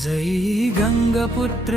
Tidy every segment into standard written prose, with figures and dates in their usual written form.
జై గంగపుత్ర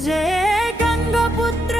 జయ గంగపుత్ర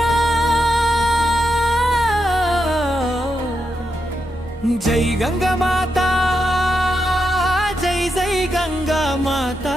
జై గంగా మాతా జై జై గంగా మాతా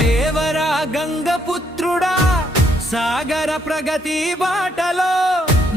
లేవరా గంగపుత్రుడా సాగర ప్రగతి బాటలో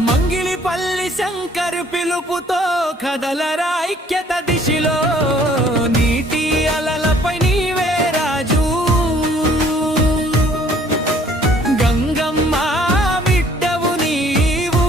మంగిలిపల్లి శంకర్ పిలుపుతో కదలరా ఐక్యత దిశలో నీటి అలలపై నీవే రాజు గంగమ్మ బిడ్డవు నీవు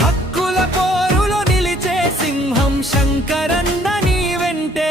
హక్కుల పోరులో నిలిచే సింహం శంకరన్న నీ వెంటే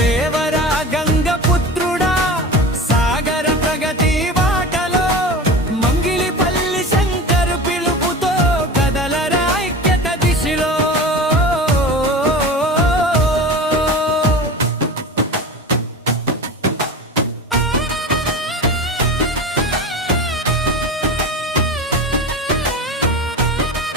లేవరా గంగపుత్రుడా సాగర ప్రగతి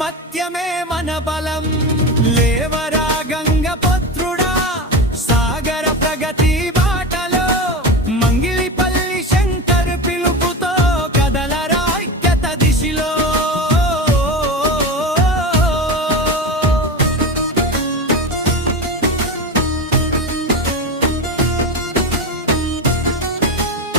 మత్యమే మన బలం లేవరా గంగపుత్రుడా సాగర ప్రగతి బాటలో మంగిలిపల్లి శంకర్ పిలుపుతో కదలరా ఐక్యత దిశలో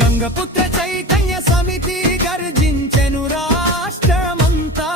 గంగపుత్ర చైతన్య సమితి గర్జించెను రాష్ట్రమంతా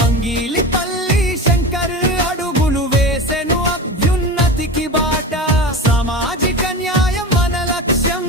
మంగిలిపల్లి శంకర్ అడుగులు వేసెను అభ్యున్నతికి బాట సామాజిక న్యాయం మన లక్ష్యం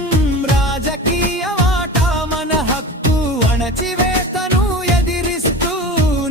రాజకీయ వాట మన హక్కు అణచివేతను ఎదిరిస్తూ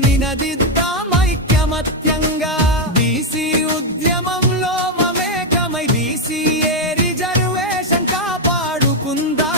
నినదిద్దాం ఐక్యమత్యంగా బీసీ ఉద్యమంలో మమేకమై బీసీఏ రిజర్వేషన్ కాపాడుకుందాం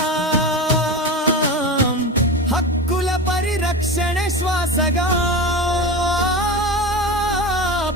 పరిరక్షణ శ్వాసగా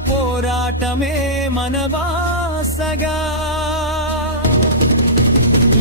పోరాటమే మన వాసగా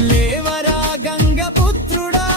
లేవరా గంగపుత్రుడా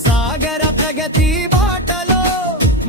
సాగర ప్రగతి బాటలో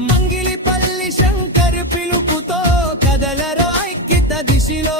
మంగిలిపల్లి శంకర్ పిలుపుతో కదలరా ఐక్యత దిశలో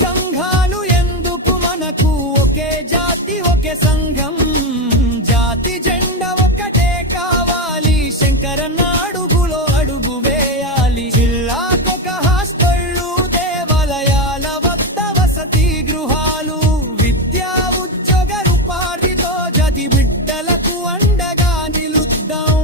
సంఘాలు ఎందుకు మనకు ఒకే జాతి ఒకే సంఘం జాతి జెండా ఒక్కటే కావాలి శంకరన్న అడుగులో అడుగు వేయాలి జిల్లాకొక హాస్టళ్ళు దేవాలయాల వద్ద వసతి గృహాలు విద్యా ఉద్యోగ ఉపాధితో జతి బిడ్డలకు అండగా నిలుద్దాం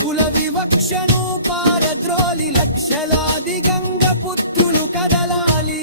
కుల వివక్షను పారద్రోలి లక్షలాది గంగపుత్రులు కదలాలి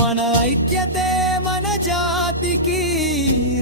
మన ఐక్యతే మన జాతికి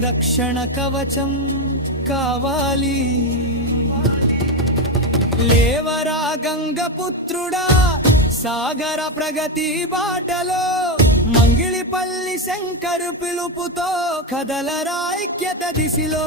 రక్షణ కవచం కావాలి లేవరా గంగపుత్రుడా సాగర ప్రగతి బాటలో మంగిలిపల్లి శంకర్ పిలుపుతో కదలరా ఐక్యత దిశలో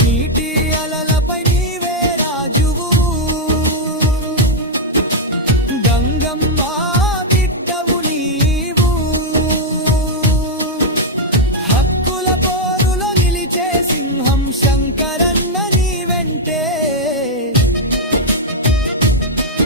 నీటి అలలపై నీవే రాజువు గంగమ్మ శంకరన్న నీ వెంటే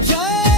జయ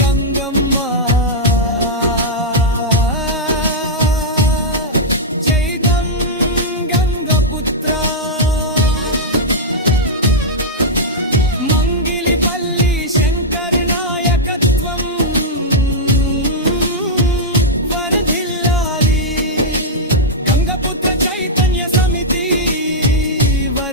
గంగమ్మ జై గంగమ్మ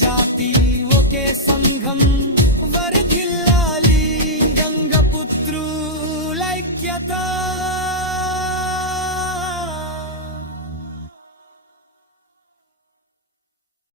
జాతీయ